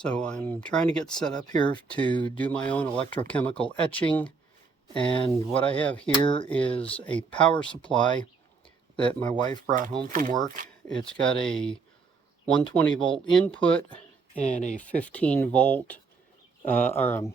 So I'm trying to get set up here to do my own electrochemical etching, and what I have here is a power supply that my wife brought home from work. It's got a 120 volt input and a 15 volt, I'm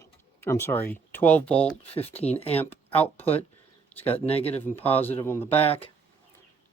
sorry, 12 volt 15 amp output. It's got negative and positive on the back,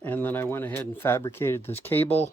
and then I went ahead and fabricated this cable,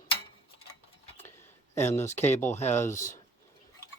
and this cable has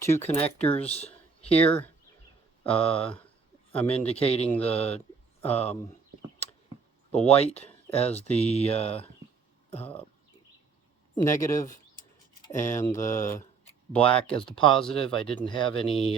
two connectors here. I'm indicating the white as the negative and the black as the positive. I didn't have any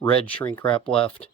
red shrink wrap left,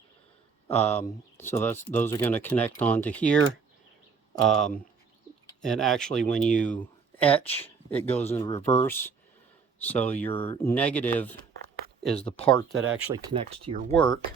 so those are going to connect onto here. And actually, when you etch, it goes in reverse. So your negative is the part that actually connects to your work.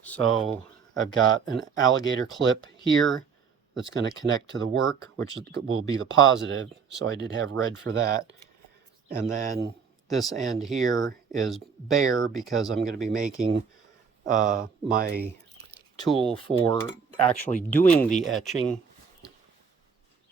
So I've got an alligator clip here that's going to connect to the work, which will be the positive. So I did have red for that. And then this end here is bare because I'm going to be making my tool for actually doing the etching.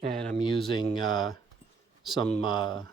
And I'm using some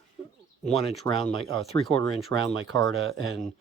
1 inch round, 3/4 inch round micarta and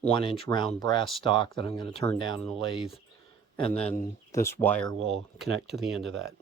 1 inch round brass stock that I'm going to turn down in the lathe. And then this wire will connect to the end of that.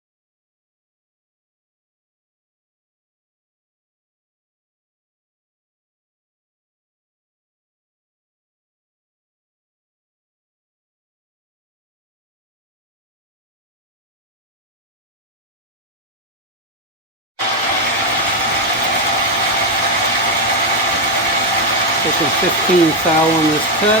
Taking 15 thou on this cut,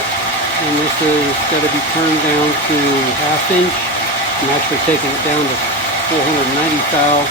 and this is got to be turned down to 1/2 inch. I'm actually taking it down to 490 thou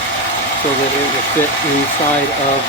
so that it will fit inside of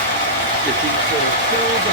the piece of tube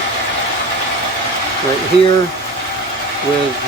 right here with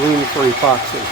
room for epoxy.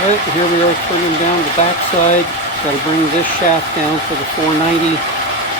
Alright, here we are turning down the back side. Got to bring this shaft down to the 490.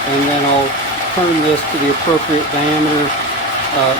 And then I'll turn this to the appropriate diameter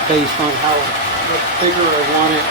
based on how much bigger I want it.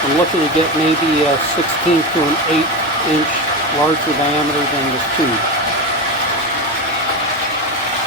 I'm looking to get maybe a 16th to an 1/8 inch larger diameter than this tube.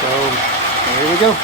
So there we go.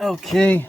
Okay,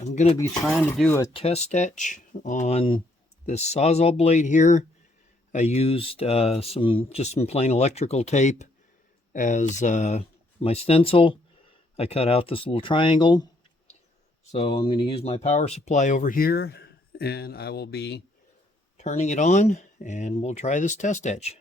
I'm going to be trying to do a test etch on this Sawzall blade here. I used just some plain electrical tape as my stencil. I cut out this little triangle. So I'm going to use my power supply over here, and I will be turning it on, and we'll try this test etch.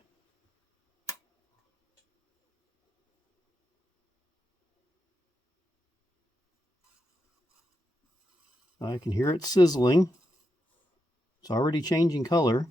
I can hear it sizzling. It's already changing color.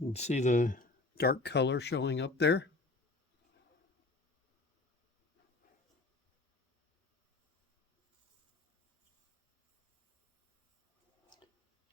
You can see the dark color showing up there.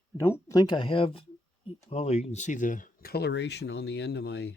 I don't think I have, well, you can see the coloration on the end of my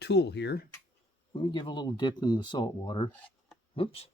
tool here. Let me give a little dip in the salt water. Oops.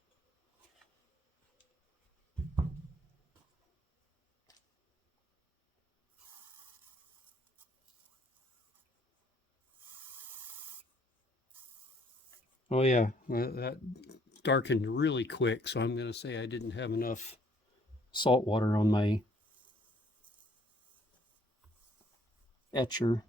Oh yeah, that darkened really quick, so I'm going to say I didn't have enough salt water on my etcher.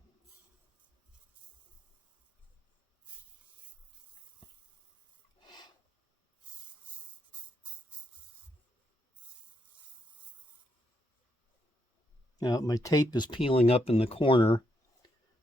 Now my tape is peeling up in the corner,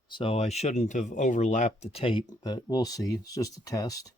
so I shouldn't have overlapped the tape, but we'll see. It's just a test.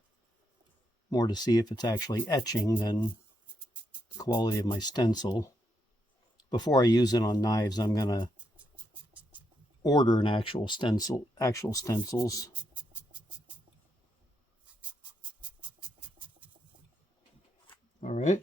More to see if it's actually etching than the quality of my stencil. Before I use it on knives, I'm going to order an actual stencils. All right.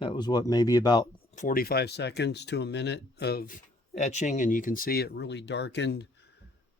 That was what, maybe about 45 seconds to a minute of etching, and you can see it really darkened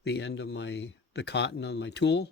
the end of the cotton on my tool,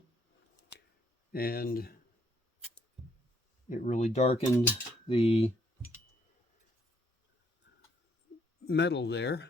and it really darkened the metal there.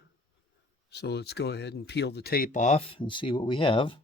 So let's go ahead and peel the tape off and see what we have.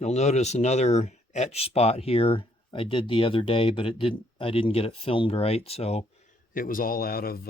You'll notice another etch spot here I did the other day, but I didn't get it filmed right, so it was all out of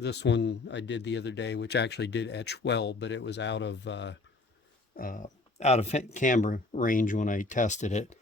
this one I did the other day, which actually did etch well, but it was out of camera range when I tested it,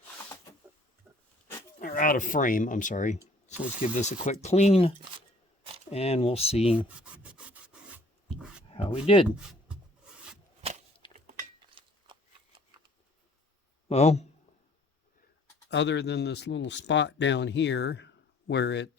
or out of frame, I'm sorry. So let's give this a quick clean, and we'll see how we did. Well, other than this little spot down here where it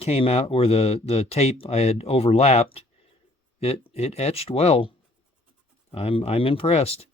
came out, where the tape I had overlapped, it etched well. I'm impressed.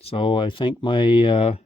So I think my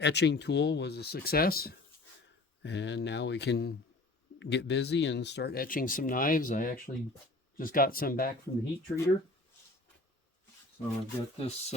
etching tool was a success, and now we can get busy and start etching some knives. I actually just got some back from the heat treater. So I've got this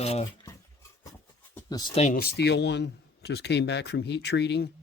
this stainless steel one, just came back from heat treating.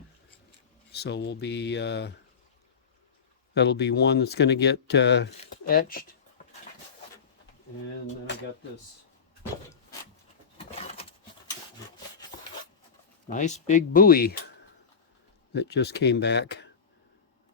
So we'll be that'll be one that's going to get etched. And then I got this nice big buoy that just came back.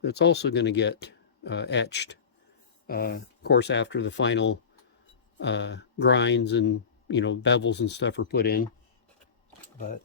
That's also going to get etched. Of course, after the final grinds and bevels and stuff are put in. But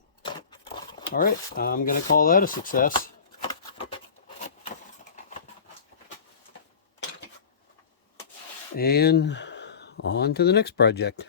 all right, I'm going to call that a success. And on to the next project.